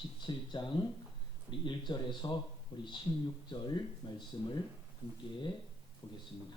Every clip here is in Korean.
17장 우리 1절에서 우리 16절 말씀을 함께 보겠습니다.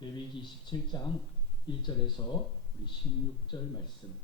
레위기 17장 1절에서 우리 16절 말씀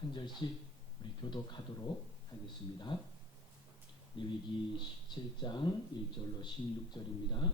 한 절씩 우리 교독하도록 하겠습니다. 레위기 17장 1절로 16절입니다.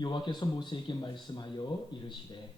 여호와께서 모세에게 말씀하여 이르시되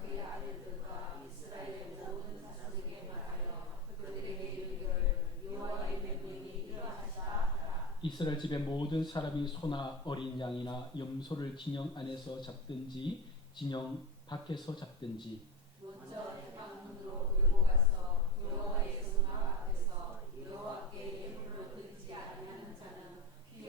그의 아들들과 이스라엘의 모든 자손에게 말하여 그들에게 이르기를 여호와의 명령이 이러하시다 하라. 이스라엘 집의 모든 사람이 소나 어린 양이나 염소를 진영 안에서 잡든지 진영 밖에서 잡든지 먼저 해방문으로 끌고 가서 여호와의 성막 앞에서 여호와께 예물로 드리지 아니하는 자는 피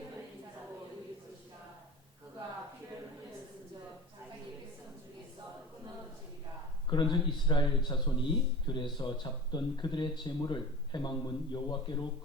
흘린 자로 여길 것이라. 그가 피를 흘렸은즉 자기 백성 중에서 끊어지리라. 그런즉 이스라엘 자손이 들에서 잡던 그들의 제물을 해망문 여호와께로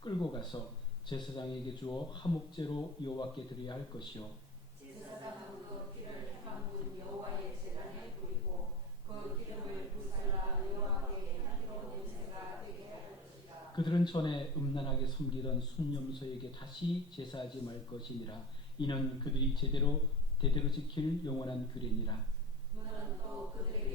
끌고 가서 제사장에게 주어 화목제로 여호와께 드려야 할 것이요 제사장은 그 피를 해방문 여호와의 제단에 뿌리고 그 기름을 불살라 여호와께 향기로운 냄새가 되게 할 것이라. 그들은 전에 음란하게 섬기던 순염소에게 다시 제사하지 말 것이니라. 이는 그들이 대대로 지킬 영원한 규례니라. 너는 또 그들에게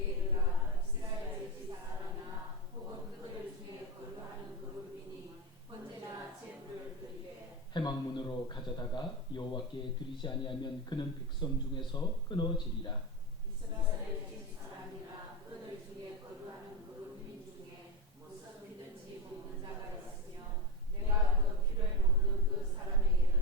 이르라. 이스라엘 집 사람이나 혹은 그들 중에 거류하는 그룹이니 번제나 제물을 드리되 해망문으로 가져다가 여호와께 드리지 아니하면 그는 백성 중에서 끊어지리라. 이스라엘 집 사람이나 그들 중에 거류하는 그룹인 중에 무슨 피든지 먹는 자가 있으며 내가 그 피를 먹는 그 사람에게는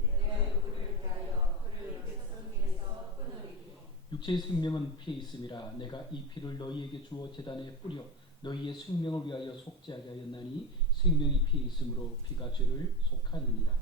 내 얼굴을 위하여 그를 백성 중에서 끊으리니. 육체의 생명은 피에 있음이라. 내가 이 피를 너희에게 주어 제단에 뿌려 너희의 생명을 위하여 속죄하게 하였나니 생명이 피에 있으므로 피가 죄를 속하느니라.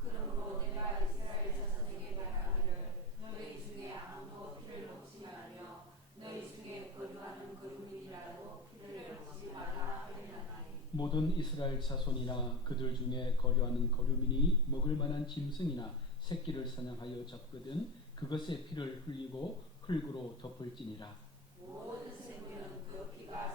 그러므로 내가 이스라엘 자손에게 말하기를 너희 중에 아무도 피를 먹지 말며 너희 중에 거류하는 거류민이라도 피를 먹지 말라 하리라나니. 모든 이스라엘 자손이나 그들 중에 거류하는 거류민이 먹을 만한 짐승이나 새끼를 사냥하여 잡거든 그것의 피를 흘리고 흙으로 덮을지니라. 모든 생물은 그 피가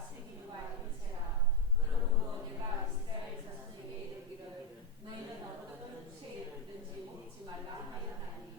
생명과 일체라. 그러므로 내가 이스라엘 자손에게 이르기를 너희는 어떤 육체의 피든지 먹지 말라 하였나니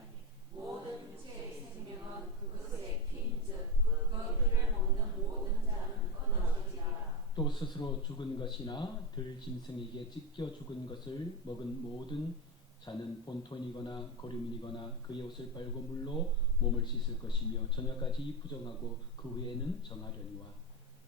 모든 육체의 생명은 그것의 피인즉 그 피를 먹는 모든 자는 끊어지리라. 또 스스로 죽은 것이나 들짐승에게 찢겨 죽은 것을 먹은 모든 자는 본토인이거나 거류민이거나 그의 옷을 빨고 물로 몸을 씻을 것이며 저녁까지 부정하고 그 후에는 정하려니와.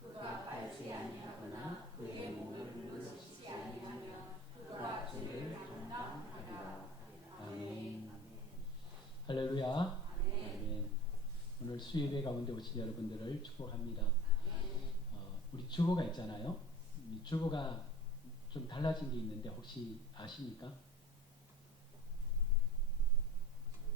그가 빨지 아니하거나 그의 몸을 물로 씻지 아니하면 그가 죄를 담당하리라. 아멘. 할렐루야. 아멘. 오늘 수요예배 가운데 오신 여러분들을 축복합니다. 우리 주보가 있잖아요. 이 주보가 좀 달라진 게 있는데 혹시 아십니까?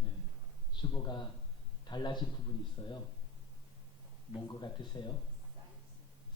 네, 주보가 달라진 부분이 있어요. 뭔 것 같으세요?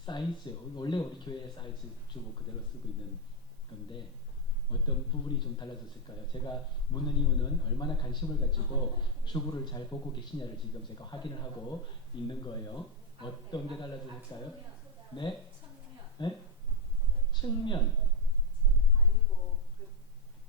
사이즈. 원래 우리 교회 사이즈 주보 그대로 쓰고 있는 건데 어떤 부분이 좀 달라졌을까요? 제가 묻는 이유는 얼마나 관심을 가지고 주보를 잘 보고 계시냐를 지금 제가 확인을 하고 있는 거예요. 어떤 게 달라졌을까요? 네? 네? 측면. 아니고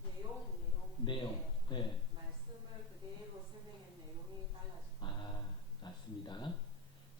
그 내용. 네. 말씀을 그대로 설명한 내용이 달라졌어요. 아, 맞습니다.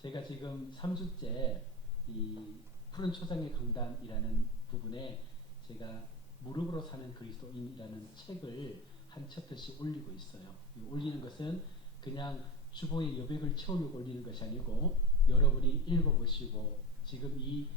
제가 지금 3주째 이 푸른 초장의 강단이라는 부분에 제가 무릎으로 사는 그리스도인이라는 책을 한 챕터씩 올리고 있어요. 올리는 것은 그냥 주보의 여백을 채우려고 올리는 것이 아니고 여러분이 읽어보시고 지금 이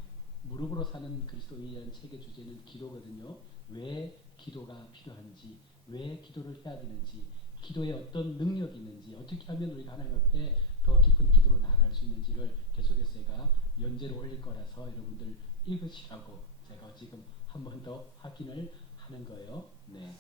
무릎으로 사는 그리스도인이라는 책의 주제는 기도거든요. 왜 기도가 필요한지, 왜 기도를 해야 되는지, 기도에 어떤 능력이 있는지, 어떻게 하면 우리가 하나님 앞에 더 깊은 기도로 나아갈 수 있는지를 계속해서 제가 연재로 올릴 거라서 여러분들 읽으시라고 제가 지금 한 번 더 확인을 하는 거예요. 네.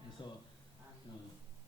그래서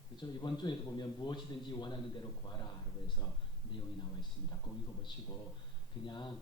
그렇죠? 이번 주에도 보면 무엇이든지 원하는 대로 구하라라고 해서 내용이 나와 있습니다. 꼭 읽어보시고 그냥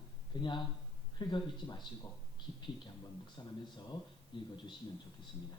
흘겨 읽지 마시고 깊이 있게 한번 묵상하면서 읽어주시면 좋겠습니다.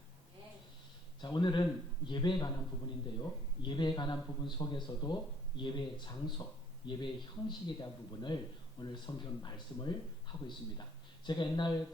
자, 오늘은 예배에 관한 부분인데요. 예배에 관한 부분 속에서도 예배의 장소, 예배의 형식에 대한 부분을 오늘 성경 말씀을 하고 있습니다. 제가 옛날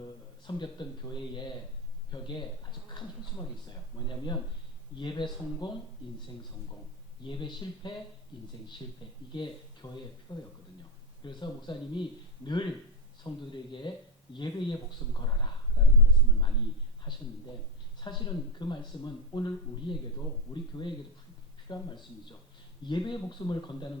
섬겼던 교회의 벽에 아주 큰 현수막이 있어요. 뭐냐면 예배 성공, 인생 성공, 예배 실패, 인생 실패. 이게 교회의 표였거든요. 그래서 목사님이 늘 성도들에게 예배의 목숨 걸어라 라는 말씀을 많이 하셨는데, 사실은 그 말씀은 오늘 우리에게도, 우리 교회에게도 필요한 말씀이죠. 예배의 목숨을 건다는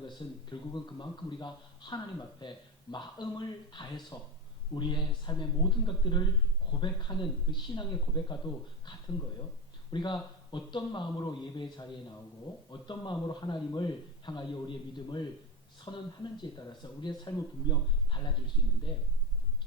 것은 결국은 그만큼 우리가 하나님 앞에 마음을 다해서 우리의 삶의 모든 것들을 고백하는 그 신앙의 고백과도 같은 거예요. 우리가 어떤 마음으로 예배의 자리에 나오고 어떤 마음으로 하나님을 향하여 우리의 믿음을 선언하는지에 따라서 우리의 삶은 분명 달라질 수 있는데,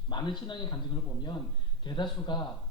많은 신앙의 간증을 보면 대다수가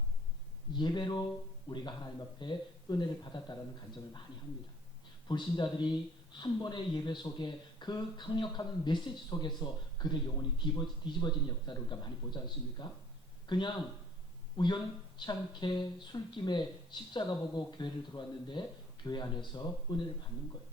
예배로 우리가 하나님 앞에 은혜를 받았다라는 간증을 많이 합니다. 불신자들이 한 번의 예배 속에 그 강력한 메시지 속에서 그들 영혼이 뒤집어지는 역사를 우리가 많이 보지 않습니까? 그냥 우연치 않게 술김에 십자가 보고 교회를 들어왔는데 교회 안에서 은혜를 받는 거예요.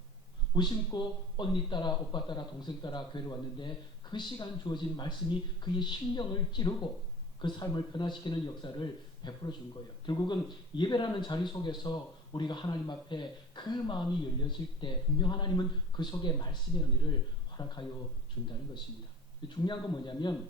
무심코 언니 따라, 오빠 따라, 동생 따라 교회를 왔는데 그 시간 주어진 말씀이 그의 심령을 찌르고 그 삶을 변화시키는 역사를 베풀어 준 거예요. 결국은 예배라는 자리 속에서 우리가 하나님 앞에 그 마음이 열려질 때 분명 하나님은 그 속에 말씀의 은혜를 허락하여 준다는 것입니다. 중요한 건 뭐냐면,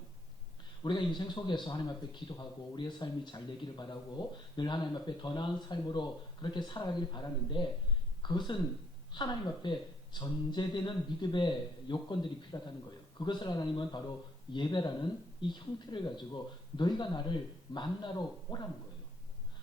우리가 인생 속에서 하나님 앞에 기도하고 우리의 삶이 잘 되기를 바라고 늘 하나님 앞에 더 나은 삶으로 그렇게 살아가길 바라는데, 그것은 하나님 앞에 전제되는 믿음의 요건들이 필요하다는 거예요. 그것을 하나님은 바로 예배라는 이 형태를 가지고 너희가 나를 만나러 오라는 거예요.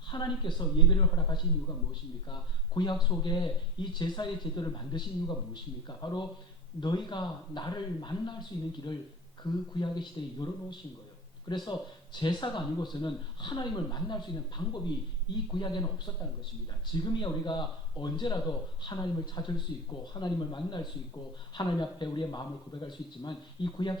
하나님께서 예배를 허락하신 이유가 무엇입니까? 구약 속에 이 제사의 제도를 만드신 이유가 무엇입니까? 바로 너희가 나를 만날 수 있는 길을 그 구약의 시대에 열어놓으신 거예요. 그래서 제사가 아니고서는 하나님을 만날 수 있는 방법이 이 구약에는 없었다는 것입니다. 지금이야 우리가 언제라도 하나님을 찾을 수 있고 하나님을 만날 수 있고 하나님 앞에 우리의 마음을 고백할 수 있지만, 이 구약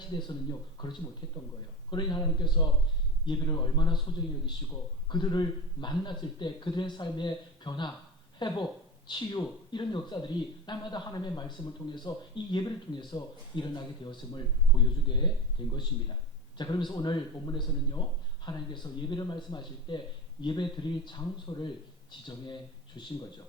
시대에서는요 그러지 못했던 거예요. 그러니 하나님께서 예배를 얼마나 소중히 여기시고 그들을 만났을 때 그들의 삶의 변화, 회복, 치유, 이런 역사들이 날마다 하나님의 말씀을 통해서 이 예배를 통해서 일어나게 되었음을 보여주게 된 것입니다. 자, 그러면서 오늘 본문에서는요 하나님께서 예배를 말씀하실 때 예배 드릴 장소를 지정해 주신 거죠.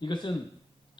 이것은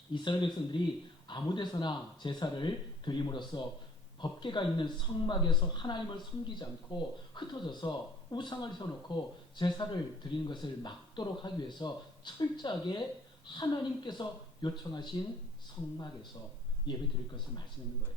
이스라엘 백성들이 아무 데서나 제사를 드림으로써 법궤가 있는 성막에서 하나님을 섬기지 않고 흩어져서 우상을 세워놓고 제사를 드리는 것을 막도록 하기 위해서 철저하게 하나님께서 요청하신 성막에서 예배 드릴 것을 말씀하는 거예요.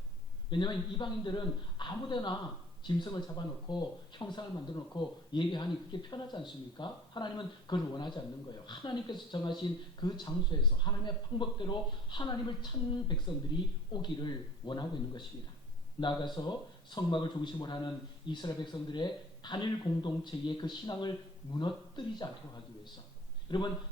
왜냐하면 이방인들은 아무데나 짐승을 잡아놓고 형상을 만들어놓고 예배하니 그게 편하지 않습니까? 하나님은 그걸 원하지 않는 거예요. 하나님께서 정하신 그 장소에서 하나님의 방법대로 하나님을 찾는 백성들이 오기를 원하고 있는 것입니다. 나아가서 성막을 중심으로 하는 이스라엘 백성들의 단일 공동체의 그 신앙을 무너뜨리지 않도록 하기 위해서, 여러분,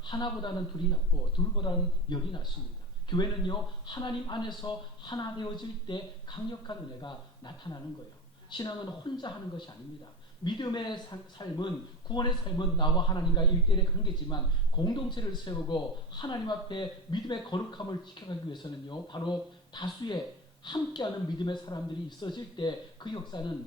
하나보다는 둘이 낫고 둘보다는 열이 낫습니다. 교회는요 하나님 안에서 하나 되어질 때 강력한 은혜가 나타나는 거예요. 신앙은 혼자 하는 것이 아닙니다. 믿음의 삶은, 구원의 삶은 나와 하나님과 1대1의 관계지만 공동체를 세우고 하나님 앞에 믿음의 거룩함을 지켜가기 위해서는요 바로 다수의 함께하는 믿음의 사람들이 있어질 때 그 역사는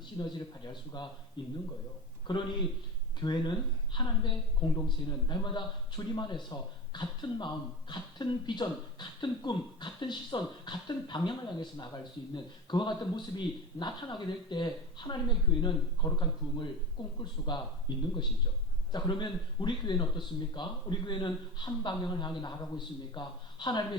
시너지를 발휘할 수가 있는 거예요. 그러니 교회는, 하나님의 공동체는 날마다 주님 안에서 같은 마음, 같은 비전, 같은 꿈, 같은 시선, 같은 방향을 향해서 나갈 수 있는 그와 같은 모습이 나타나게 될 때 하나님의 교회는 거룩한 부흥을 꿈꿀 수가 있는 것이죠. 자, 그러면 우리 교회는 어떻습니까? 우리 교회는 한 방향을 향해 나아가고 있습니까? 하나님의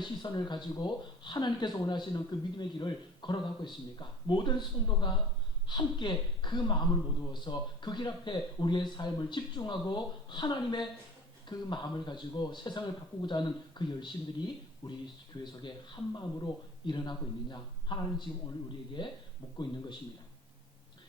시선을 가지고 하나님께서 원하시는 그 믿음의 길을 걸어가고 있습니까? 모든 성도가 함께 그 마음을 모두어서 그 길 앞에 우리의 삶을 집중하고 하나님의 그 마음을 가지고 세상을 바꾸고자 하는 그 열심들이 우리 교회 속에 한 마음으로 일어나고 있느냐? 하나님 지금 오늘 우리에게 묻고 있는 것입니다.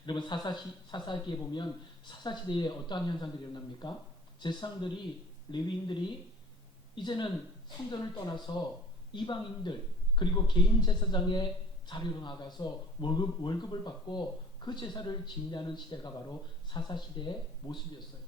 여러분, 사사기에 보면 사사시대에 어떠한 현상들이 일어납니까? 제사장들이, 레위인들이 이제는 성전을 떠나서 이방인들 그리고 개인 제사장의 자리로 나가서 월급을 받고 그 제사를 지내는 시대가 바로 사사시대의 모습이었어요.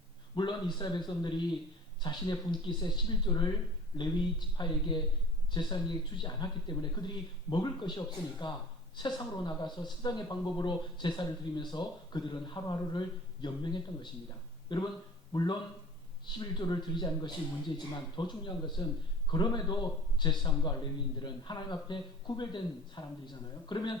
물론 이스라엘 백성들이 자신의 분깃의 11조를 레위 지파에게 제사장에게 주지 않았기 때문에 그들이 먹을 것이 없으니까 세상으로 나가서 세상의 방법으로 제사를 드리면서 그들은 하루하루를 연명했던 것입니다. 여러분 물론 11조를 드리지 않은 것이 문제이지만 더 중요한 것은 그럼에도 제사장과 레위인들은 하나님 앞에 구별된 사람들이잖아요. 그러면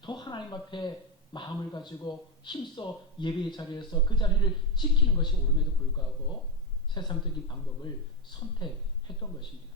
더 하나님 앞에 마음을 가지고 힘써 예배의 자리에서 그 자리를 지키는 것이 옳음에도 불구하고 세상적인 방법을 선택했던 것입니다.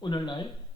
오늘날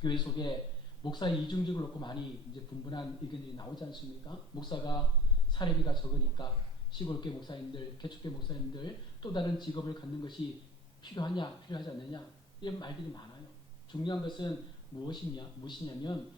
교회 속에 목사의 이중직을 놓고 많이 이제 분분한 의견이 나오지 않습니까? 목사가 사례비가 적으니까 시골교회 목사님들, 개척교회 목사님들 또 다른 직업을 갖는 것이 필요하냐, 필요하지 않느냐 이런 말들이 많아요. 중요한 것은 무엇이냐면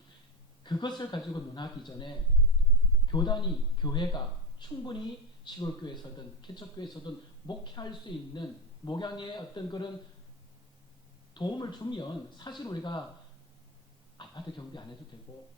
그것을 가지고 논하기 전에 교단이, 교회가 충분히 시골교회에서든 개척교회에서든 목회할 수 있는 목양의 어떤 그런 도움을 주면 사실 우리가 아파트 경비 안 해도 되고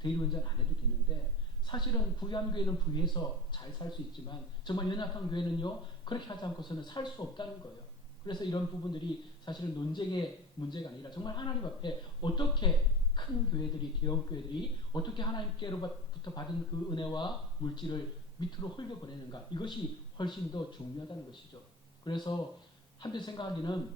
대리운전 안 해도 되는데 사실은 부유한 교회는 부유해서 잘 살 수 있지만 정말 연약한 교회는요 그렇게 하지 않고서는 살 수 없다는 거예요. 그래서 이런 부분들이 사실은 논쟁의 문제가 아니라 정말 하나님 앞에 어떻게 큰 교회들이 대형 교회들이 어떻게 하나님께로부터 받은 그 은혜와 물질을 밑으로 흘려보내는가 이것이 훨씬 더 중요하다는 것이죠. 그래서 한편 생각하기는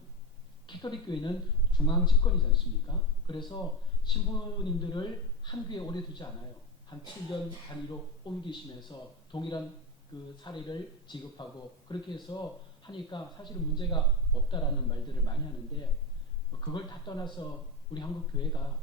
캐톨릭 교회는 중앙 집권이지 않습니까? 그래서 신부님들을 한 교회에 오래 두지 않아요. 한 7년 단위로 옮기시면서 동일한 그 사례를 지급하고 그렇게 해서 하니까 사실은 문제가 없다라는 말들을 많이 하는데 그걸 다 떠나서 우리 한국 교회가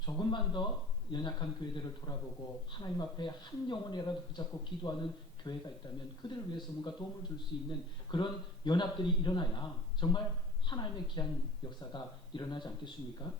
조금만 더 연약한 교회들을 돌아보고 하나님 앞에 한 영혼이라도 붙잡고 기도하는 교회가 있다면 그들을 위해서 뭔가 도움을 줄 수 있는 그런 연합들이 일어나야 정말 하나님의 귀한 역사가 일어나지 않겠습니까?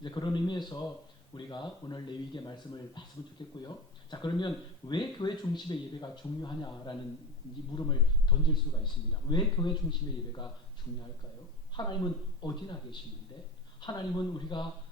이제 그런 의미에서 우리가 오늘 레위기의 말씀을 봤으면 좋겠고요. 자 그러면 왜 교회 중심의 예배가 중요하냐라는 물음을 던질 수가 있습니다. 왜 교회 중심의 예배가 중요할까요? 하나님은 어디나 계시는데 하나님은 우리가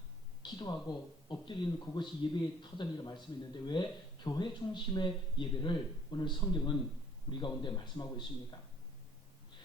기도하고 엎드리는 그것이 예배의 터전이라 말씀했는데 왜 교회 중심의 예배를 오늘 성경은 우리 가운데 말씀하고 있습니까?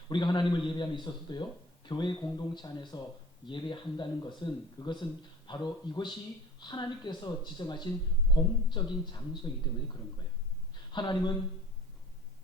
우리가 하나님을 예배함에 있어서도요 교회 공동체 안에서 예배한다는 것은 그것은 바로 이것이 하나님께서 지정하신 공적인 장소이기 때문에 그런 거예요. 하나님은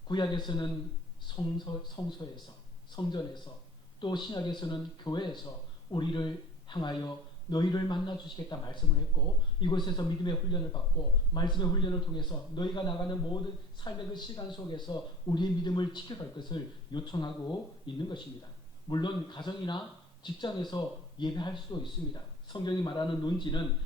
구약에서는 성소에서 성전에서 또 신약에서는 교회에서 우리를 향하여 너희를 만나 주시겠다 말씀을 했고 이곳에서 믿음의 훈련을 받고 말씀의 훈련을 통해서 너희가 나가는 모든 삶의 그 시간 속에서 우리의 믿음을 지켜갈 것을 요청하고 있는 것입니다. 물론 가정이나 직장에서 예배할 수도 있습니다. 성경이 말하는 논지는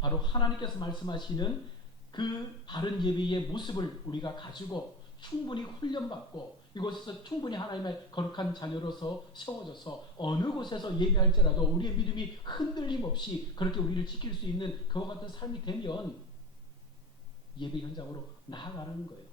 바로 하나님께서 말씀하시는 그 바른 예배의 모습을 우리가 가지고 충분히 훈련받고 이곳에서 충분히 하나님의 거룩한 자녀로서 세워져서 어느 곳에서 예배할지라도 우리의 믿음이 흔들림 없이 그렇게 우리를 지킬 수 있는 그와 같은 삶이 되면 예배 현장으로 나아가는 거예요.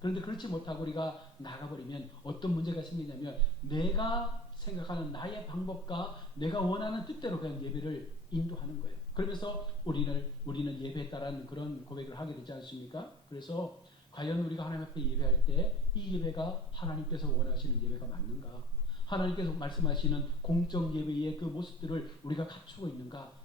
그런데 그렇지 못하고 우리가 나가버리면 어떤 문제가 생기냐면 내가 생각하는 나의 방법과 내가 원하는 뜻대로 그냥 예배를 인도하는 거예요. 그러면서 우리는 예배에 따른 그런 고백을 하게 되지 않습니까? 그래서 과연 우리가 하나님 앞에 예배할 때 이 예배가 하나님께서 원하시는 예배가 맞는가? 하나님께서 말씀하시는 공적 예배의 그 모습들을 우리가 갖추고 있는가?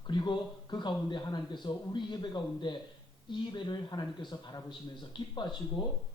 그리고 그 가운데 하나님께서 우리 예배 가운데 이 예배를 하나님께서 바라보시면서 기뻐하시고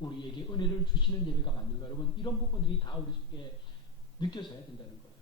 우리에게 은혜를 주시는 예배가 맞는가? 여러분 이런 부분들이 다 우리 속에 느껴져야 된다는 거예요.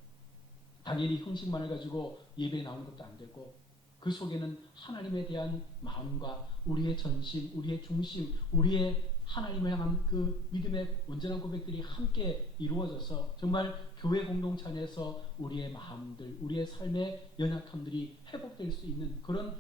당연히 형식만을 가지고 예배에 나오는 것도 안 되고 그 속에는 하나님에 대한 마음과 우리의 전심, 우리의 중심, 우리의 하나님을 향한 그 믿음의 온전한 고백들이 함께 이루어져서 정말 교회 공동체 안에서 우리의 마음들, 우리의 삶의 연약함들이 회복될 수 있는 그런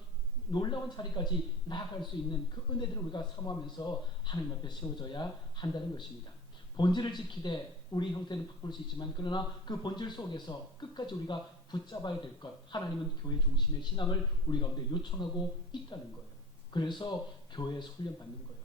놀라운 자리까지 나아갈 수 있는 그 은혜들을 우리가 사모하면서 하나님 앞에 세워져야 한다는 것입니다. 본질을 지키되 우리 형태는 바꿀 수 있지만 그러나 그 본질 속에서 끝까지 우리가 붙잡아야 될 것 하나님은 교회 중심의 신앙을 우리 가운데 요청하고 있다는 거예요. 그래서 교회에서 훈련받는 거예요.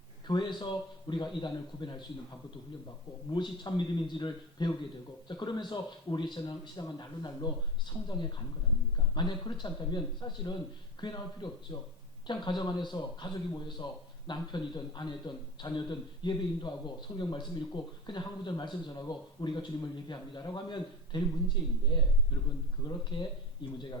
교회에서 우리가 이단을 구별할 수 있는 방법도 훈련받고 무엇이 참 믿음인지를 배우게 되고 자 그러면서 우리 신앙은 날로 성장해 가는 것 아닙니까? 만약 그렇지 않다면 사실은 교회 나올 필요 없죠. 그냥 가정 안에서 가족이 모여서 남편이든 아내든 자녀든 예배 인도하고 성경 말씀 읽고 그냥 한 구절 말씀 전하고 우리가 주님을 예배합니다 라고 하면 될 문제인데 여러분 그렇게 이 문제가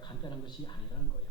간단한 것이 아니라는 거예요.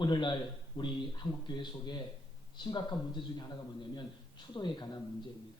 오늘날 우리 한국교회 속에 심각한 문제 중에 하나가 뭐냐면 초도에 관한 문제입니다.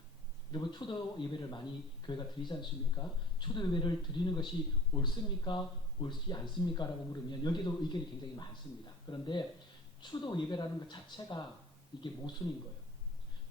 여러분 초도 예배를 많이 교회가 드리지 않습니까? 초도 예배를 드리는 것이 옳습니까? 옳지 않습니까? 라고 물으면 여기도 의견이 굉장히 많습니다. 그런데 초도 예배라는 것 자체가 이게 모순인 거예요.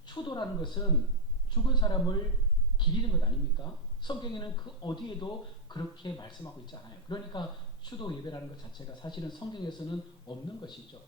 초도라는 것은 죽은 사람을 기리는 것 아닙니까? 성경에는 그 어디에도 그렇게 말씀하고 있지 않아요. 그러니까 추도 예배라는 것 자체가 사실은 성경에서는 없는 것이죠.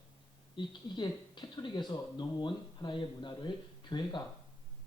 이게 캐톨릭에서 넘어온 하나의 문화를 교회가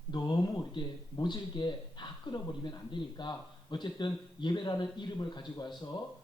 너무 이렇게 모질게 다 끊어버리면 안 되니까 어쨌든 예배라는 이름을 가지고 와서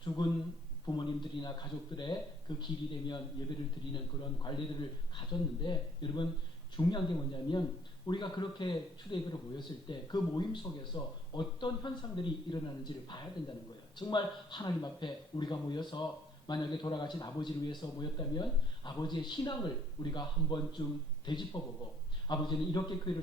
죽은 부모님들이나 가족들의 그 길이 되면 예배를 드리는 그런 관례들을 가졌는데 여러분 중요한 게 뭐냐면 우리가 그렇게 추도 예배로 모였을 때 그 모임 속에서 어떤 현상들이 일어나는지를 봐야 된다는 거예요. 정말 하나님 앞에 우리가 모여서 만약에 돌아가신 아버지를 위해서 모였다면 아버지의 신앙을 우리가 한 번쯤 되짚어보고 아버지는 이렇게 교회를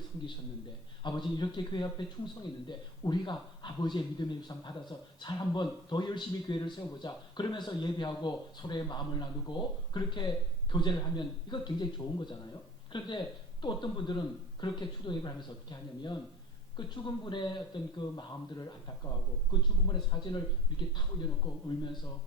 섬기셨는데 아버지는 이렇게 교회 앞에 충성했는데 우리가 아버지의 믿음의 유산 받아서 잘 한번 더 열심히 교회를 세워보자. 그러면서 예배하고 서로의 마음을 나누고 그렇게 교제를 하면 이거 굉장히 좋은 거잖아요. 그런데 또 어떤 분들은 그렇게 추도 예배를 하면서 어떻게 하냐면 그 죽은 분의 어떤 그 마음들을 안타까워하고 그 죽은 분의 사진을 이렇게 탁 올려놓고 울면서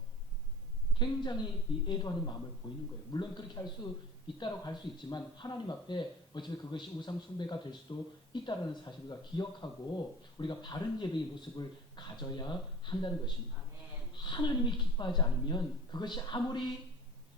굉장히 애도하는 마음을 보이는 거예요. 물론 그렇게 할 수 있다라고 할 수 있지만 하나님 앞에 어차피 그것이 우상 숭배가 될 수도 있다라는 사실을 우리가 기억하고 우리가 바른 예배의 모습을 가져야 한다는 것입니다. 하나님이 기뻐하지 않으면 그것이 아무리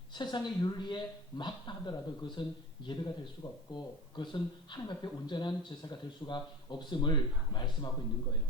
세상의 윤리에 맞다 하더라도 그것은 예배가 될 수가 없고 그것은 하나님 앞에 온전한 제사가 될 수가 없음을 말씀하고 있는 거예요.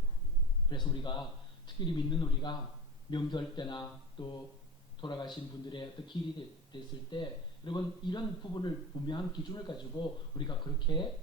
그래서 우리가 특별히 믿는 우리가 명절 때나 또 돌아가신 분들의 어떤 길이 됐을 때 여러분 이런 부분을 분명한 기준을 가지고 우리가 그렇게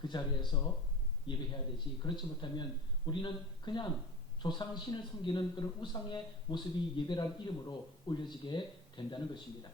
그 자리에서 예배해야 되지 그렇지 못하면 우리는 그냥 조상신을 섬기는 그런 우상의 모습이 예배라는 이름으로 올려지게 된다는 것입니다.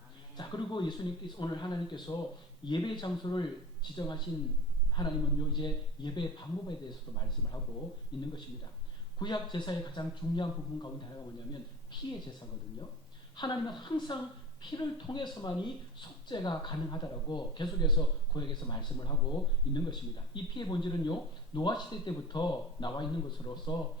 자 그리고 예수님께서 오늘 하나님께서 예배 장소를 지정하신 하나님은요 이제 예배 방법에 대해서도 말씀을 하고 있는 것입니다. 구약 제사의 가장 중요한 부분 가운데 하나가 뭐냐면 피의 제사거든요. 하나님은 항상 피를 통해서만이 속죄가 가능하다라고 계속해서 구약에서 말씀을 하고 있는 것입니다. 이 피의 본질은요 노아 시대 때부터 나와 있는 것으로서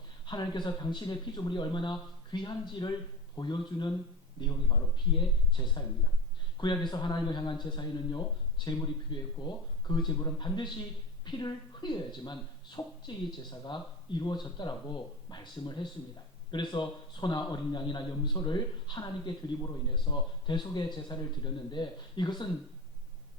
하나님께서 당신의 피조물이 얼마나 귀한지를 보여주는 내용이 바로 피의 제사입니다. 구약에서 하나님을 향한 제사에는요 제물이 필요했고 그 제물은 반드시 피를 흘려야지만 속죄의 제사가 이루어졌다라고 말씀을 했습니다. 그래서 소나 어린 양이나 염소를 하나님께 드림으로 인해서 대속의 제사를 드렸는데 이것은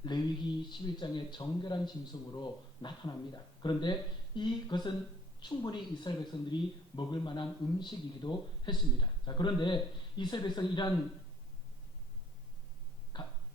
레위기 11장의 정결한 짐승으로 나타납니다. 그런데 이것은 충분히 이스라엘 백성들이 먹을 만한 음식이기도 했습니다. 자, 그런데 이스라엘 백성이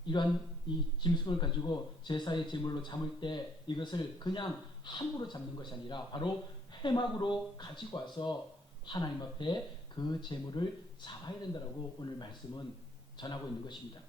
이러한 이 짐승을 가지고 제사의 제물로 잡을 때 이것을 그냥 함부로 잡는 것이 아니라 바로 회막으로 가지고 와서 하나님 앞에 그 제물을 잡아야 된다라고 오늘 말씀은 전하고 있는 것입니다.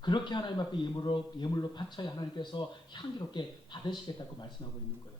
그렇게 하나님 앞에 예물로 바쳐야 하나님께서 향기롭게 받으시겠다고 말씀하고 있는 거예요.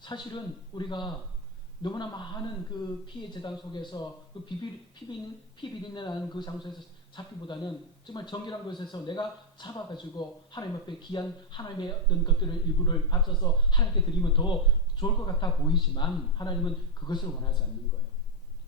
사실은 우리가 너무나 많은 그 피의 제단 속에서 그 피비린내 나는 그 장소에서 잡기보다는 정말 정결한 곳에서 내가 잡아가지고 하나님 앞에 귀한 하나님의 어떤 것들을 일부를 바쳐서 하나님께 드리면 더 좋을 것 같아 보이지만 하나님은 그것을 원하지 않는 거예요.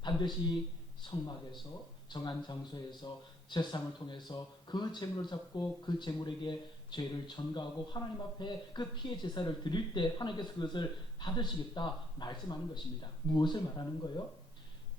반드시 성막에서 정한 장소에서 제사를 통해서 그 제물을 잡고 그 제물에게 죄를 전가하고 하나님 앞에 그 피의 제사를 드릴 때 하나님께서 그것을 받으시겠다 말씀하는 것입니다. 무엇을 말하는 거예요?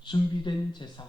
준비된 제사,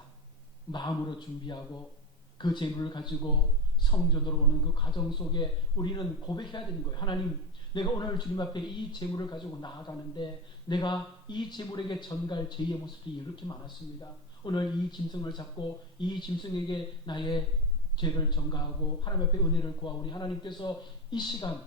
마음으로 준비하고 그 제물을 가지고 성전으로 오는 그 과정 속에 우리는 고백해야 되는 거예요. 하나님, 내가 오늘 주님 앞에 이 제물을 가지고 나아가는데 내가 이 제물에게 전갈 죄의 모습이 이렇게 많았습니다. 오늘 이 짐승을 잡고 이 짐승에게 나의 죄를 전가하고 하나님 앞에 은혜를 구하오니 하나님께서 이 시간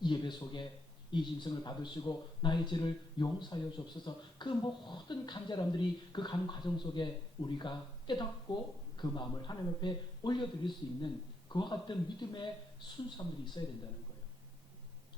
이 예배 속에 이 짐승을 받으시고 나의 죄를 용서하여 주옵소서. 그 모든 간절함들이 그 간 과정 속에 우리가 깨닫고 그 마음을 하나님 앞에 올려드릴 수 있는 그와 같은 믿음의 순수함들이 있어야 된다는 거예요.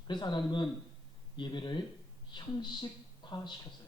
그래서 하나님은 예배를 형식화시켰어요.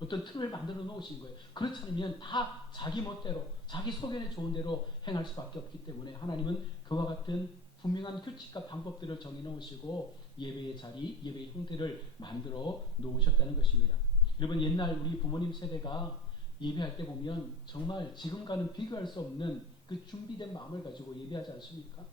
어떤 틀을 만들어 놓으신 거예요. 그렇지 않으면 다 자기 멋대로 자기 소견에 좋은 대로 행할 수밖에 없기 때문에 하나님은 그와 같은 분명한 규칙과 방법들을 정해 놓으시고 예배의 자리, 예배의 형태를 만들어 놓으셨다는 것입니다. 여러분 옛날 우리 부모님 세대가 예배할 때 보면 정말 지금과는 비교할 수 없는 그 준비된 마음을 가지고 예배하지 않습니까?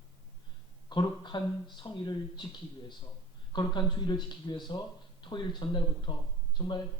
거룩한 성의를 지키기 위해서, 거룩한 주의를 지키기 위해서 토요일 전날부터 정말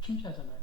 준비하잖아요.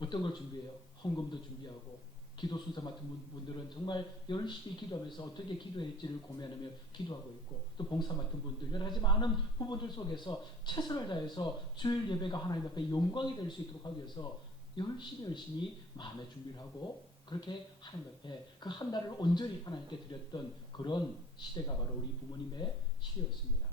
어떤 걸 준비해요? 헌금도 준비하고 기도 순서 맡은 분들은 정말 열심히 기도하면서 어떻게 기도해야 할지를 고민하며 기도하고 있고 또 봉사 맡은 분들 여러 가지 많은 부분들 속에서 최선을 다해서 주일 예배가 하나님 앞에 영광이 될 수 있도록 하기 위해서 열심히 마음의 준비를 하고 그렇게 하나님 앞에 그 한 달을 온전히 하나님께 드렸던 그런 시대가 바로 우리 부모님의 시대였습니다.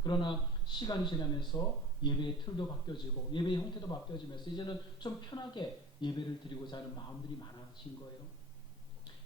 그러나 시간이 지나면서 예배의 틀도 바뀌어지고 예배의 형태도 바뀌어지면서 이제는 좀 편하게 예배를 드리고자 하는 마음들이 많아진 거예요.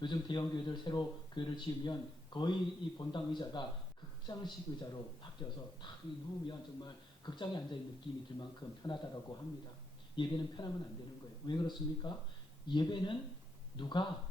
요즘 대형 교회들 새로 교회를 지으면 거의 이 본당 의자가 극장식 의자로 바뀌어서 탁 누우면 정말 극장에 앉아있는 느낌이 들 만큼 편하다고 합니다. 예배는 편하면 안 되는 거예요. 왜 그렇습니까? 예배는 누가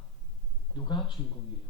주인공이에요?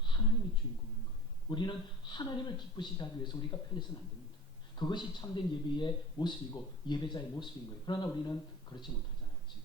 하나님이 주인공인 거예요. 우리는 하나님을 기쁘시게 하기 위해서 우리가 편해서는 안 됩니다. 그것이 참된 예배의 모습이고 예배자의 모습인 거예요. 그러나 우리는 그렇지 못하잖아요. 지금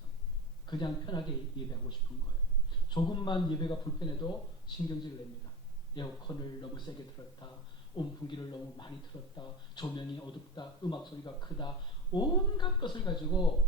그냥 편하게 예배하고 싶은 거예요. 조금만 예배가 불편해도 신경질을 냅니다. 에어컨을 너무 세게 틀었다. 온풍기를 너무 많이 틀었다. 조명이 어둡다. 음악 소리가 크다. 온갖 것을 가지고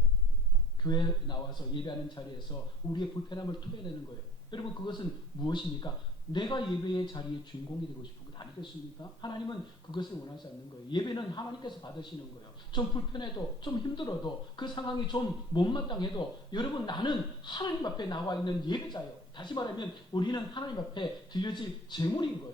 교회에 나와서 예배하는 자리에서 우리의 불편함을 토해내는 거예요. 여러분 그것은 무엇입니까? 내가 예배의 자리의 주인공이 되고 싶은 것 아니겠습니까? 하나님은 그것을 원하지 않는 거예요. 예배는 하나님께서 받으시는 거예요. 좀 불편해도 좀 힘들어도 그 상황이 좀 못마땅해도 여러분 나는 하나님 앞에 나와 있는 예배자예요. 다시 말하면 우리는 하나님 앞에 드려질 제물인 거예요.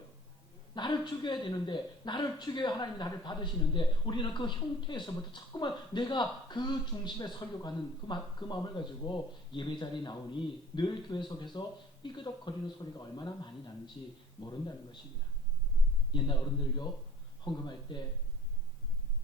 나를 죽여야 되는데 나를 죽여야 하나님이 나를 받으시는데 우리는 그 형태에서부터 자꾸만 내가 그 중심에 서려고 하는 그 마음을 가지고 예배자리에 나오니 늘 교회 속에서 삐그덕거리는 소리가 얼마나 많이 나는지 모른다는 것입니다. 옛날 어른들도 헌금할 때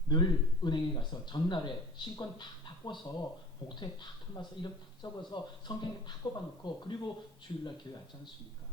늘 은행에 가서 전날에 신권 탁 바꿔서 봉투에 탁 담아서 이름 탁 적어서 성경에 탁 꼽아놓고 그리고 주일날 교회 왔지 않습니까?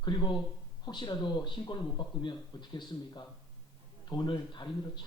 그리고 혹시라도 신권을 못 바꾸면 어떻게 했습니까? 돈을 다리미로 쫙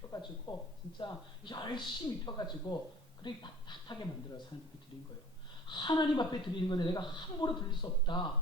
펴가지고 진짜 열심히 펴가지고 그렇게 빳빳하게 만들어서 하나님께 드린 거예요. 하나님 앞에 드리는 건데 내가 함부로 드릴 수 없다.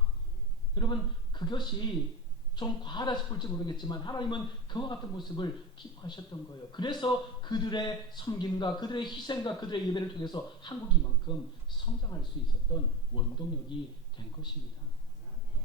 여러분 그것이 좀 과하다 싶을지 모르겠지만 하나님은 그와 같은 모습을 기뻐하셨던 거예요. 그래서 그들의 섬김과 그들의 희생과 그들의 예배를 통해서 한국이 이만큼 성장할 수 있었던 원동력이 된 것입니다.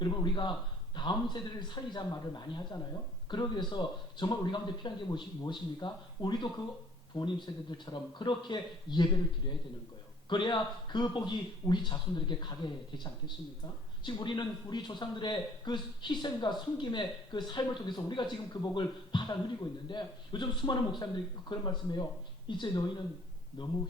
여러분 우리가 다음 세대를 살리자는 말을 많이 하잖아요. 그러기 위해서 정말 우리 가운데 필요한 게 무엇입니까? 우리도 그 부모님 세대들처럼 그렇게 예배를 드려야 되는 거예요. 그래야 그 복이 우리 자손들에게 가게 되지 않겠습니까? 지금 우리는 우리 조상들의 그 희생과 섬김의 그 삶을 통해서 우리가 지금 그 복을 받아 누리고 있는데 요즘 수많은 목사님들이 그런 말씀해요. 이제 너희는 너무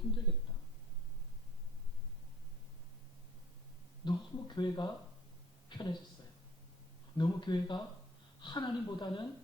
힘들겠다. 너무 교회가 편해졌어요. 너무 교회가 하나님보다는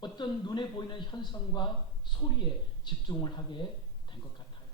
어떤 눈에 보이는 현상과 소리에 집중을 하게 된 것 같아요.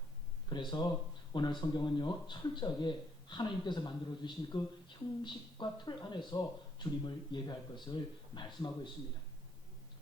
그래서 오늘 성경은요 철저하게 하나님께서 만들어주신 그 형식과 틀 안에서 주님을 예배할 것을 말씀하고 있습니다.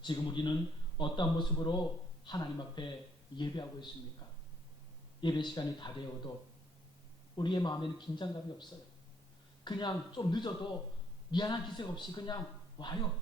지금 우리는 어떤 모습으로 하나님 앞에 예배하고 있습니까? 예배 시간이 다 되어도 우리의 마음에는 긴장감이 없어요. 그냥 좀 늦어도 미안한 기색 없이 그냥 와요.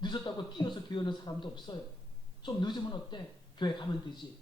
늦었다고 뛰어서 교회 오는 사람도 없어요. 좀 늦으면 어때? 교회 가면 되지.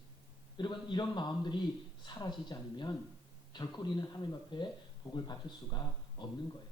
여러분 이런 마음들이 사라지지 않으면 결코 우리는 하나님 앞에 복을 받을 수가 없는 거예요.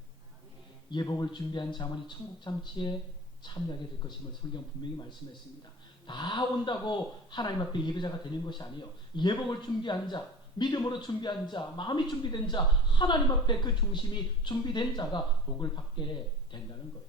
예복을 준비한 자만이 천국 잠치에 참여하게 될 것임을 성경 분명히 말씀했습니다. 다 온다고 하나님 앞에 예배자가 되는 것이 아니에요. 예복을 준비한 자, 믿음으로 준비한 자, 마음이 준비된 자, 하나님 앞에 그 중심이 준비된 자가 복을 받게 된다는 거예요.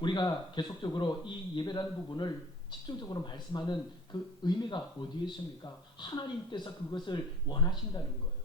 우리가 계속적으로 이 예배라는 부분을 집중적으로 말씀하는 그 의미가 어디에 있습니까? 하나님께서 그것을 원하신다는 거예요.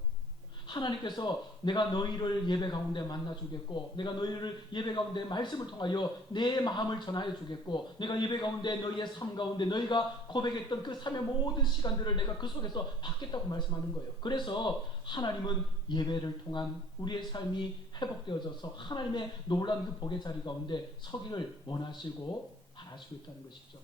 하나님께서 내가 너희를 예배 가운데 만나 주겠고, 내가 너희를 예배 가운데 말씀을 통하여 내 마음을 전하여 주겠고, 내가 예배 가운데 너희의 삶 가운데 너희가 고백했던 그 삶의 모든 시간들을 내가 그 속에서 받겠다고 말씀하는 거예요. 그래서 하나님은 예배를 통한 우리의 삶이 회복되어져서 하나님의 놀라운 그 복의 자리 가운데 서기를 원하시고 바라시고 있다는 것이죠.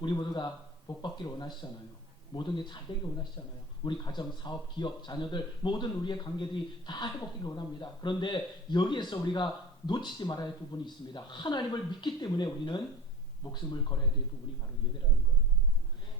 우리 모두가 복받기를 원하시잖아요. 모든 게 잘 되기를 원하시잖아요. 우리 가정, 사업, 기업, 자녀들 모든 우리의 관계들이 다 회복되기를 원합니다. 그런데 여기에서 우리가 놓치지 말아야 할 부분이 있습니다. 하나님을 믿기 때문에 우리는 목숨을 걸어야 될 부분이 바로 예배라는 거예요.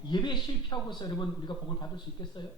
예배에 실패하고서 여러분 우리가 복을 받을 수 있겠어요?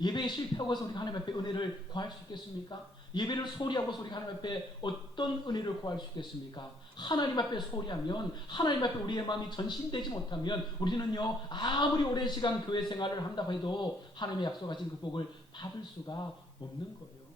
예배에 실패하고서 우리가 하나님 앞에 은혜를 구할 수 있겠습니까? 예배를 소홀히 하고서 우리가 하나님 앞에 어떤 은혜를 구할 수 있겠습니까? 하나님 앞에 소홀히 하면, 하나님 앞에 우리의 마음이 전신되지 못하면 우리는요 아무리 오랜 시간 교회 생활을 한다고 해도 하나님의 약속하신 그 복을 받을 수가 없는 거예요.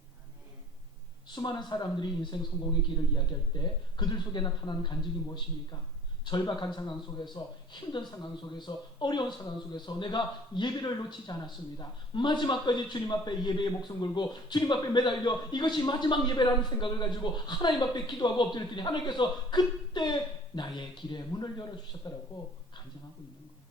수많은 사람들이 인생 성공의 길을 이야기할 때 그들 속에 나타나는 간증이 무엇입니까? 절박한 상황 속에서, 힘든 상황 속에서, 어려운 상황 속에서 내가 예배를 놓치지 않았습니다. 마지막까지 주님 앞에 예배에 목숨 걸고 주님 앞에 매달려 이것이 마지막 예배라는 생각을 가지고 하나님 앞에 기도하고 엎드렸더니 하나님께서 그때 나의 길에 문을 열어주셨다라고 간증하고 있는 거예요.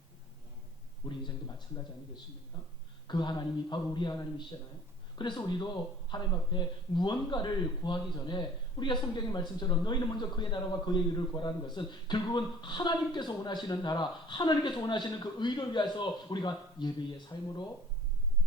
우리 인생도 마찬가지 아니겠습니까? 그 하나님이 바로 우리 하나님이시잖아요. 그래서 우리도 하나님 앞에 무언가를 구하기 전에 우리가 성경의 말씀처럼 너희는 먼저 그의 나라와 그의 의를 구하라는 것은 결국은 하나님께서 원하시는 나라, 하나님께서 원하시는 그 의를 위해서 우리가 예배의 삶으로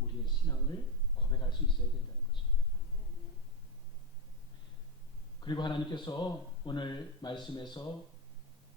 우리의 신앙을 고백할 수 있어야 된다는 거죠. 그리고 하나님께서 오늘 말씀에서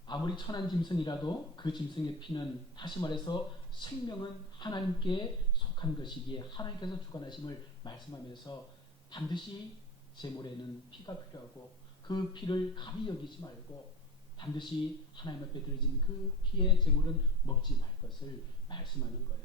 아무리 천한 짐승이라도 그 짐승의 피는, 다시 말해서 생명은 하나님께 속한 것이기에 하나님께서 주관하심을 말씀하면서 반드시 제물에는 피가 필요하고 그 피를 가히 여기지 말고 반드시 하나님 앞에 드려진 그 피의 제물은 먹지 말 것을 말씀하는 거예요.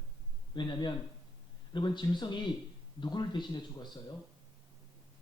왜냐하면 여러분 짐승이 누구를 대신해 죽었어요?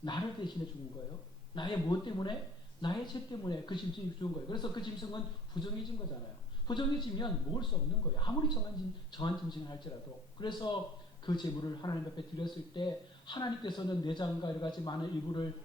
나를 대신해 죽은 거예요. 나의 무엇 때문에? 나의 죄 때문에 그 짐승이 죽은 거예요. 그래서 그 짐승은 부정해진 거잖아요. 부정해지면 먹을 수 없는 거예요. 아무리 정한 짐승을 할지라도. 그래서 그 제물을 하나님 앞에 드렸을 때 하나님께서는 내장과 여러 가지 많은 일부를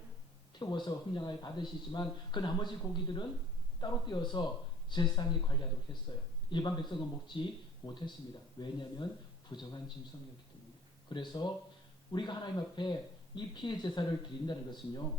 태워서 흠량하게 받으시지만 그 나머지 고기들은 따로 떼어서 제사장이 관리하도록 했어요. 일반 백성은 먹지 못했습니다. 왜냐하면 부정한 짐승이었기 때문에. 그래서 우리가 하나님 앞에 이 피의 제사를 드린다는 것은요,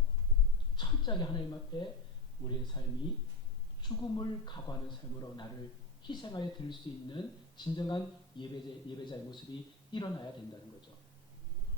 철저하게 하나님 앞에 우리의 삶이 죽음을 각오하는 삶으로 나를 희생하여 드릴 수 있는 진정한 예배자의 모습이 일어나야 된다는 거죠.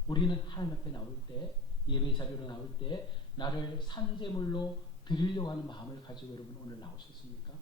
우리는 하나님 앞에 나올 때, 예배 자리로 나올 때 나를 산제물로 드리려고 하는 마음을 가지고 여러분 오늘 나오셨습니까?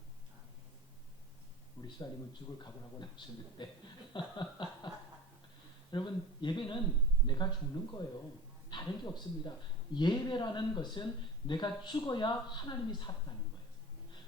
우리 시사님은 죽을 각오하고 나오셨는데 여러분 예배는 내가 죽는 거예요. 다른 게 없습니다. 예배라는 것은 내가 죽어야 하나님이 살아나는 거예요.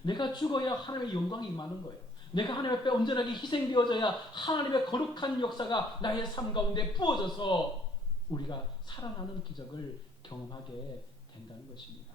내가 죽어야 하나님의 영광이 임하는 거예요. 내가 하나님 앞에 온전하게 희생되어져야 하나님의 거룩한 역사가 나의 삶 가운데 부어져서 우리가 살아나는 기적을 경험하게 된다는 것입니다.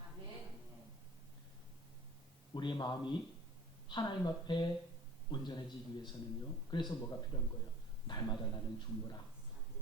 우리의 마음이 하나님 앞에 온전해지기 위해서는요. 그래서 뭐가 필요한 거예요? 날마다 나는 죽노라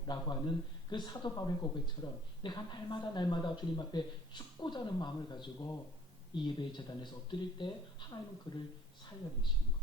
라고 하는 그 사도 바울의 고백처럼 내가 날마다 주님 앞에 죽고자 하는 마음을 가지고 이 예배의 제단에서 엎드릴 때 하나님은 그를 살려내시는 거예요.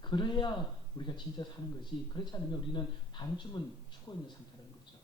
그래야 우리가 진짜 사는 거지, 그렇지 않으면 우리는 반쯤은 죽어있는 상태라는 거죠.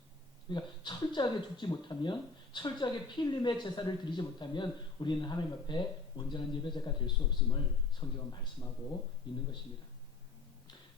그러니까 철저하게 죽지 못하면, 철저하게 피 흘림의 제사를 드리지 못하면 우리는 하나님 앞에 온전한 예배자가 될 수 없음을 성경은 말씀하고 있는 것입니다.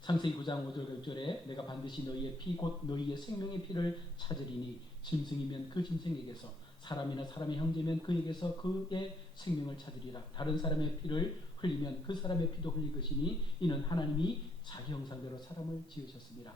창세기 9장 5절 6절에 내가 반드시 너희의 피 곧 너희의 생명의 피를 찾으리니 짐승이면 그 짐승에게서, 사람이나 사람의 형제면 그에게서 그의 생명을 찾으리라. 다른 사람의 피를 흘리면 그 사람의 피도 흘릴 것이니 이는 하나님이 자기 형상대로 사람을 지으셨습니다.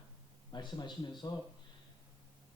말씀하시면서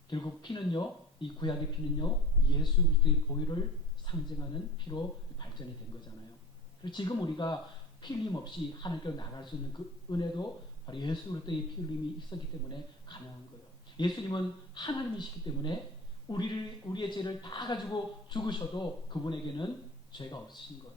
결국 피는요, 이 구약의 피는요, 예수 그리스도의 보혈을 상징하는 피로 발전이 된 거잖아요. 그리고 지금 우리가 피 흘림 없이 하나님께로 나갈 수 있는 그 은혜도 바로 예수 그리스도의 피 흘림이 있었기 때문에 가능한 거예요. 예수님은 하나님이시기 때문에 우리의 죄를 다 가지고 죽으셔도 그분에게는 죄가 없으신 거예요.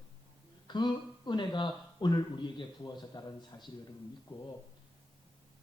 그 은혜가 오늘 우리에게 부어졌다는 사실을 여러분 믿고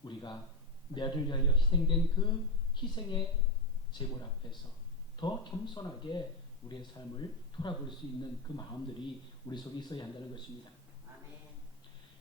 우리가 나를 위하여 희생된 그 희생의 제물 앞에서 더 겸손하게 우리의 삶을 돌아볼 수 있는 그 마음들이 우리 속에 있어야 한다는 것입니다.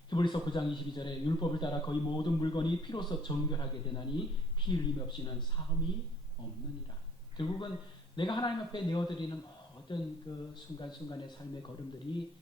히브리서 9장 22절에 율법을 따라 거의 모든 물건이 피로써 정결하게 되나니 피 흘림 없이는 사함이 없느니라. 결국은 내가 하나님 앞에 내어드리는 모든 그 순간순간의 삶의 걸음들이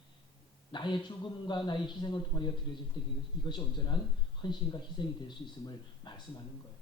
나의 죽음과 나의 희생을 통하여 드려질 때 이것이 온전한 헌신과 희생이 될 수 있음을 말씀하는 거예요.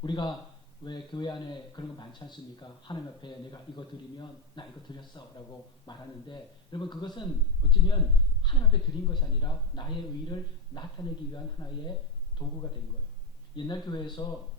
우리가 왜 교회 안에 그런 거 많지 않습니까? 하나님 앞에 내가 이거 드리면 나 이거 드렸어 라고 말하는데, 여러분 그것은 어쩌면 하나님 앞에 드린 것이 아니라 나의 의의를 나타내기 위한 하나의 도구가 된 거예요. 옛날 교회에서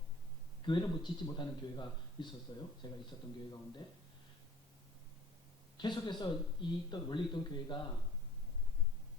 교회를 못 짓지 못하는 교회가 있었어요. 제가 있었던 교회 가운데 계속해서 원래 있던 교회가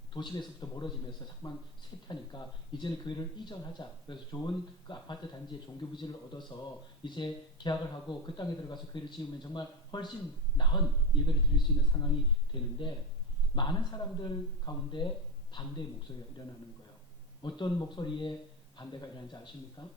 도심에서부터 멀어지면서 자꾸만 쇠퇴하니까 이제는 교회를 이전하자. 그래서 좋은 그 아파트 단지에 종교 부지를 얻어서 이제 계약을 하고 그 땅에 들어가서 교회를 지으면 정말 훨씬 나은 예배를 드릴 수 있는 상황이 되는데, 많은 사람들 가운데 반대의 목소리가 일어나는 거예요. 어떤 목소리에 반대가 일어나는지 아십니까?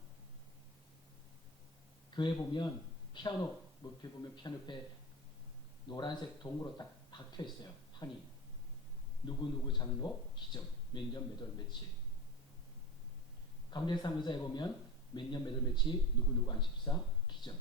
교회 보면 피아노, 옆에 보면 피아노 옆에 노란색 동으로 딱 박혀 있어요. 판이. 누구누구 장로 기점 몇 년 몇 월 며칠. 강대상 의자에 보면 몇 년 몇 월 며칠 누구누구 안식사 기점.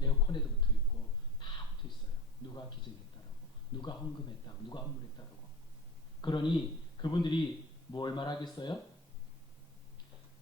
에어컨에도 붙어 있고 다 붙어 있어요. 누가 기증했다라고, 누가 헌금했다고, 누가 헌물했다라고. 그러니 그분들이 뭘 말하겠어요?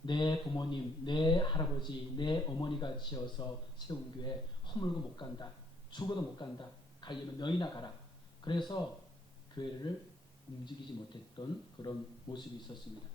내 부모님, 내 할아버지, 내 어머니가 지어서 세운 교회 허물고 못 간다. 죽어도 못 간다. 가려면 너희나 가라. 그래서 교회를 움직이지 못했던 그런 모습이 있었습니다.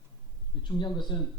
중요한 것은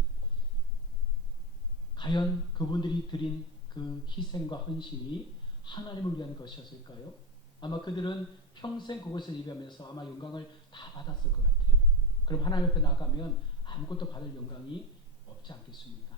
과연 그분들이 드린 그 희생과 헌신이 하나님을 위한 것이었을까요? 아마 그들은 평생 그곳에 예배하면서 아마 영광을 다 받았을 것 같아요. 그럼 하나님 앞에 나가면 아무것도 받을 영광이 없지 않겠습니까?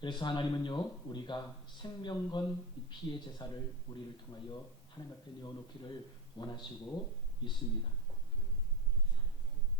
그래서 하나님은요, 우리가 생명건 피의 제사를 우리를 통하여 하나님 앞에 내어놓기를 원하시고 있습니다.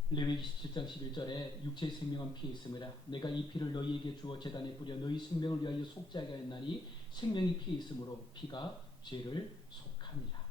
레위기 17장 11절에 육체의 생명은 피에 있음이라. 내가 이 피를 너희에게 주어 제단에 뿌려 너희 생명을 위하여 속죄하게 하였나니 생명이 피에 있으므로 피가 죄를 속함이라.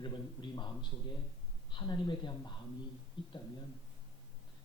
여러분, 우리 마음속에 하나님에 대한 마음이 있다면,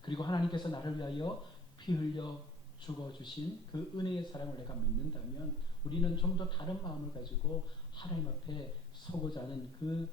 그리고 하나님께서 나를 위하여 피 흘려 죽어주신 그 은혜의 사랑을 내가 믿는다면, 우리는 좀 더 다른 마음을 가지고 하나님 앞에 서고자 하는 그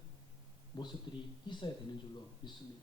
모습들이 있어야 되는 줄로 믿습니다.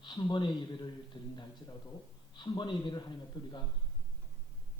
한 번의 예배를 드린다 할지라도, 한 번의 예배를 하나님 앞에 우리가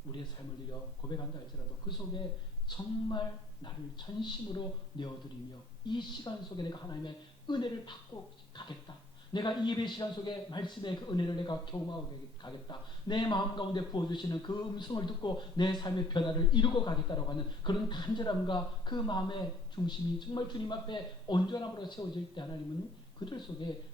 우리의 삶을 드려 고백한다 할지라도 그 속에 정말 나를 전심으로 내어드리며 이 시간 속에 내가 하나님의 은혜를 받고 가겠다. 내가 이 예배 시간 속에 말씀의 그 은혜를 내가 경험하고 가겠다. 내 마음 가운데 부어주시는 그 음성을 듣고 내 삶의 변화를 이루고 가겠다라고 하는 그런 간절함과 그 마음의 중심이 정말 주님 앞에 온전함으로 세워질 때 하나님은 그들 속에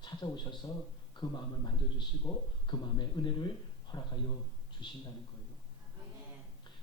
찾아오셔서 그 마음을 만져주시고 그 마음의 은혜를 허락하여 주신다는 거예요.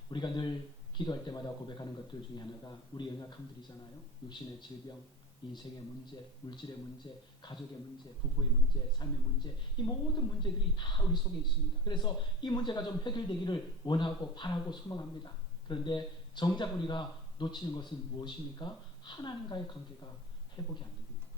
우리가 늘 기도할 때마다 고백하는 것들 중에 하나가 우리 연약함들이잖아요. 육신의 질병, 인생의 문제, 물질의 문제, 가족의 문제, 부부의 문제, 삶의 문제, 이 모든 문제들이 다 우리 속에 있습니다. 그래서 이 문제가 좀 해결되기를 원하고 바라고 소망합니다. 그런데 정작 우리가 놓치는 것은 무엇입니까? 하나님과의 관계가 회복이 안 되고 있는 거예요.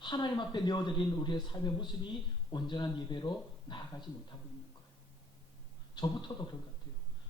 하나님 앞에 내어드린 우리의 삶의 모습이 온전한 예배로 나아가지 못하고 있는 거예요. 저부터도 그런 것 같아요.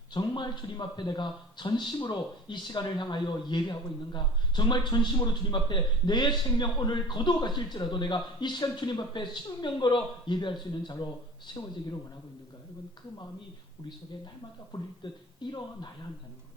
정말 주님 앞에 내가 전심으로 이 시간을 향하여 예배하고 있는가? 정말 전심으로 주님 앞에 내 생명 오늘 거두어 가실지라도 내가 이 시간 주님 앞에 생명 걸어 예배할 수 있는 자로 세워지기를 원하고 있는가? 여러분, 그 마음이 우리 속에 날마다 불릴 듯 일어나야 한다는 거예요.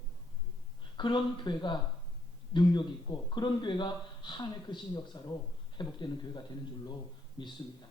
그런 교회가 능력이 있고 그런 교회가 하나님의 크신 역사로 회복되는 교회가 되는 줄로 믿습니다.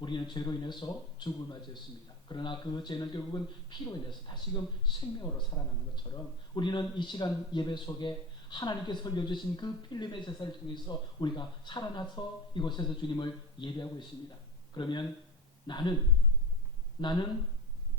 우리는 죄로 인해서 죽음을 맞이했습니다. 그러나 그 죄는 결국은 피로 인해서 다시금 생명으로 살아나는 것처럼 우리는 이 시간 예배 속에 하나님께서 흘려주신 그 필름의 제사를 통해서 우리가 살아나서 이곳에서 주님을 예배하고 있습니다. 그러면 나는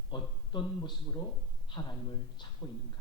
어떤 모습으로 하나님을 찾고 있는가?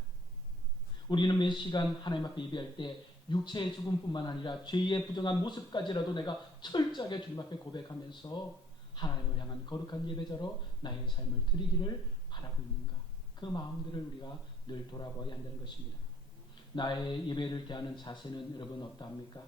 우리는 매 시간 하나님 앞에 예배할 때 육체의 죽음뿐만 아니라 죄의 부정한 모습까지라도 내가 철저하게 주님 앞에 고백하면서 하나님을 향한 거룩한 예배자로 나의 삶을 드리기를 바라고 있는가? 그 마음들을 우리가 늘 돌아봐야 한다는 것입니다. 나의 예배를 대하는 자세는 여러분 어떠합니까?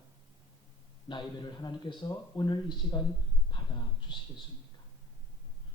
나의 예배를 하나님께서 오늘 이 시간 받아주시겠습니까?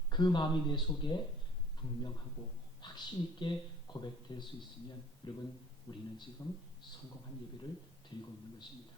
그 마음이 내 속에 분명하고 확신 있게 고백될 수 있으면 여러분 우리는 지금 성공한 예배를 드리고 있는 것입니다.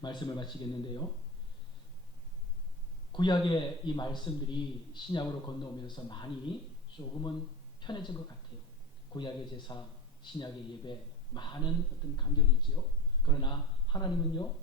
말씀을 마치겠는데요. 구약의 이 말씀들이 신약으로 건너오면서 많이 조금은 편해진 것 같아요. 구약의 제사, 신약의 예배, 많은 어떤 간격이 있지요. 그러나 하나님은요,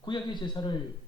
구약의 제사를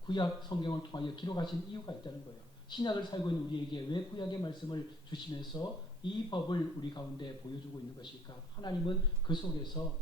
구약 성경을 통하여 기록하신 이유가 있다는 거예요. 신약을 살고 있는 우리에게 왜 구약의 말씀을 주시면서 이 법을 우리 가운데 보여주고 있는 것일까? 하나님은 그 속에서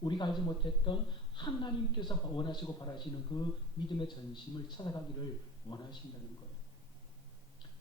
우리가 알지 못했던 하나님께서 원하시고 바라시는 그 믿음의 전심을 찾아가기를 원하신다는 거예요.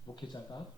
목회자가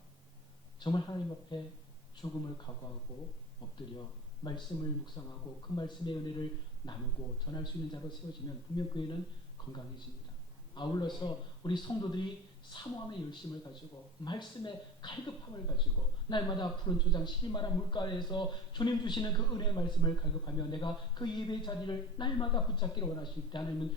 정말 하나님 앞에 죽음을 각오하고 엎드려 말씀을 묵상하고 그 말씀의 은혜를 나누고 전할 수 있는 자로 세워지면 분명 교회는 건강해집니다. 아울러서 우리 성도들이 사모함의 열심을 가지고 말씀의 갈급함을 가지고 날마다 푸른 초장 실만한 물가에서 주님 주시는 그 은혜의 말씀을 갈급하며 내가 그 예배의 자리를 날마다 붙잡기를 원하실 때 하나님은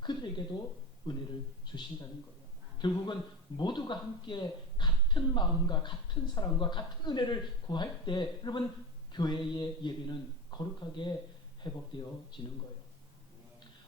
그들에게도 은혜를 주신다는 거예요. 결국은 모두가 함께 같은 마음과 같은 사랑과 같은 은혜를 구할 때 여러분 교회의 예배는 거룩하게 회복되어지는 거예요.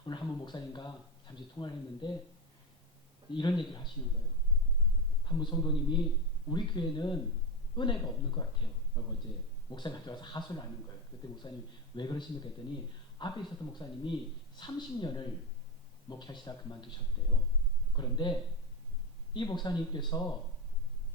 오늘 한번 목사님과 잠시 통화를 했는데 이런 얘기를 하시는 거예요. 한 분 성도님이 우리 교회는 은혜가 없는 것 같아요. 라고 이제 목사님한테 와서 하소를 하는 거예요. 그때 목사님 왜 그러십니까 했더니 앞에 있었던 목사님이 30년을 목회하시다 그만두셨대요. 그런데 이 목사님께서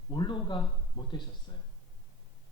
원로가 못 되셨어요.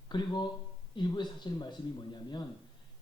그리고 일부에서 하시는 말씀이 뭐냐면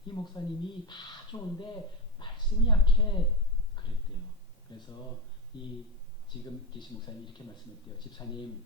이 목사님이 다 좋은데 말씀이 약해 그랬대요. 그래서 이 지금 계신 목사님이 이렇게 말씀했대요. 집사님,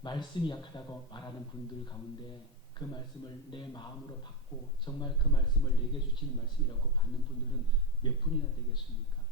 말씀이 약하다고 말하는 분들 가운데 그 말씀을 내 마음으로 받고 정말 그 말씀을 내게 주시는 말씀이라고 받는 분들은 몇 분이나 되겠습니까?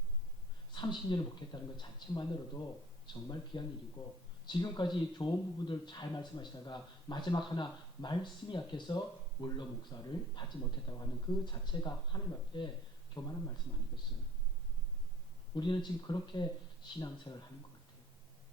30년을 목회했다는 것 자체만으로도 정말 귀한 일이고 지금까지 좋은 부분들 잘 말씀하시다가 마지막 하나 말씀이 약해서 원로 목사를 받지 못했다고 하는 그 자체가 하나님 앞에 교만한 말씀 아니겠어요? 우리는 지금 그렇게 신앙생활을 하는 것 같아요.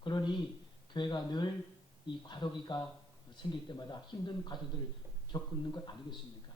그러니 교회가 늘 이 과도기가 생길 때마다 힘든 과도들을 겪는 것 아니겠습니까?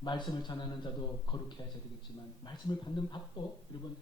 말씀을 전하는 자도 거룩해야 되겠지만 말씀을 받는 밥도 여러분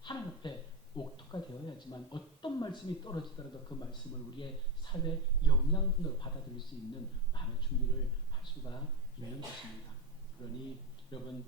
하나님 앞에 옥토가 되어야지만 어떤 말씀이 떨어지더라도 그 말씀을 우리의 삶의 영양분으로 받아들일 수 있는 마음의 준비를 할 수가 있는 것입니다. 그러니 여러분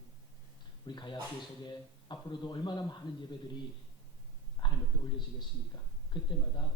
우리 가야교회 속에 앞으로도 얼마나 많은 예배들이 하나님 앞에 올려지겠습니까? 그때마다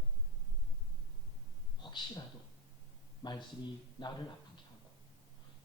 혹시라도 말씀이 나를 아프게 하고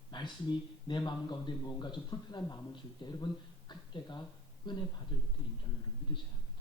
말씀이 내 마음 가운데 무언가 좀 불편한 마음을 줄 때 여러분 그때가 은혜 받을 때인 줄 여러분 믿으셔야 합니다.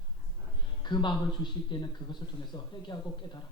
그 마음을 주실 때는 그것을 통해서 회개하고 깨달아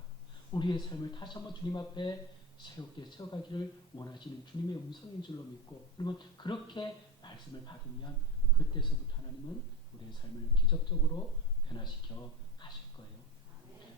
우리의 삶을 다시 한번 주님 앞에 새롭게 세워가기를 원하시는 주님의 음성인 줄로 믿고 여러분 그렇게 말씀을 받으면 그때서부터 하나님은 우리의 삶을 기적적으로 변화시켜 가실 거예요.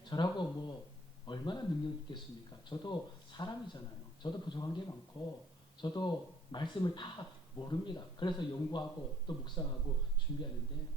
저라고 뭐 얼마나 능력 있겠습니까? 저도 사람이잖아요. 저도 부족한 게 많고 저도 말씀을 다 모릅니다. 그래서 연구하고 또 묵상하고 준비하는데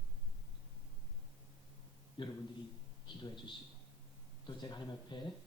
여러분들이 기도해 주시고 또 제가 하나님 앞에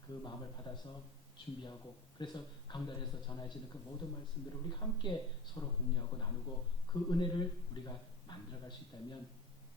그 마음을 받아서 준비하고 그래서 강단에서 전해지는 그 모든 말씀들을 우리가 함께 서로 공유하고 나누고 그 은혜를 우리가 만들어갈 수 있다면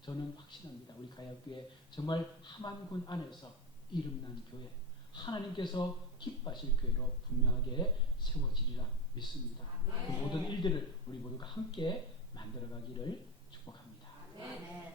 저는 확신합니다. 우리 가야교회 정말 함안군 안에서 이름난 교회 하나님께서 기뻐하실 교회로 분명하게 세워지리라 믿습니다. 그 모든 일들을 우리 모두가 함께 만들어가기를 축복합니다.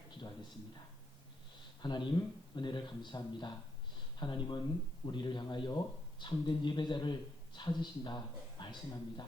기도하겠습니다. 하나님 은혜를 감사합니다. 하나님은 우리를 향하여 참된 예배자를 찾으신다 말씀합니다.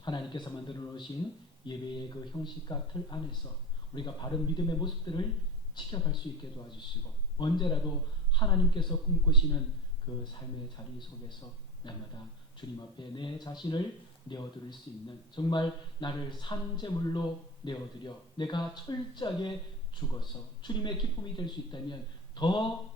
하나님께서 만들어 놓으신 예배의 그 형식과 틀 안에서 우리가 바른 믿음의 모습들을 지켜갈 수 있게 도와주시고 언제라도 하나님께서 꿈꾸시는 그 삶의 자리 속에서 날마다 주님 앞에 내 자신을 내어드릴 수 있는 정말 나를 산제물로 내어드려 내가 철저하게 죽어서 주님의 기쁨이 될 수 있다면 더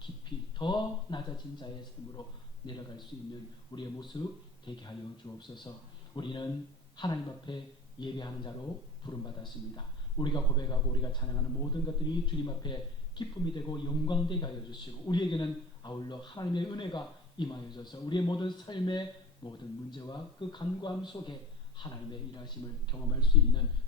깊이 더 낮아진 자의 삶으로 내려갈 수 있는 우리의 모습 되게 하여 주옵소서. 우리는 하나님 앞에 예배하는 자로 부름받았습니다. 우리가 고백하고 우리가 찬양하는 모든 것들이 주님 앞에 기쁨이 되고 영광되게 하여 주시고, 우리에게는 아울러 하나님의 은혜가 임하여 줘서 우리의 모든 삶의 모든 문제와 그 간과함 속에 하나님의 일하심을 경험할 수 있는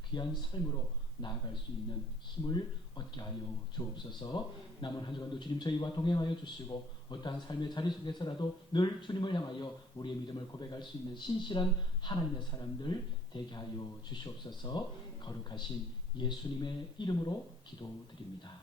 귀한 삶으로 나아갈 수 있는 힘을 얻게 하여 주옵소서. 남은 한 주간도 주님 저희와 동행하여 주시고, 어떠한 삶의 자리 속에서라도 늘 주님을 향하여 우리의 믿음을 고백할 수 있는 신실한 하나님의 사람들 되게 하여 주시옵소서. 거룩하신 예수님의 이름으로 기도드립니다.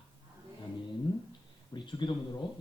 아멘. 우리 주기도문으로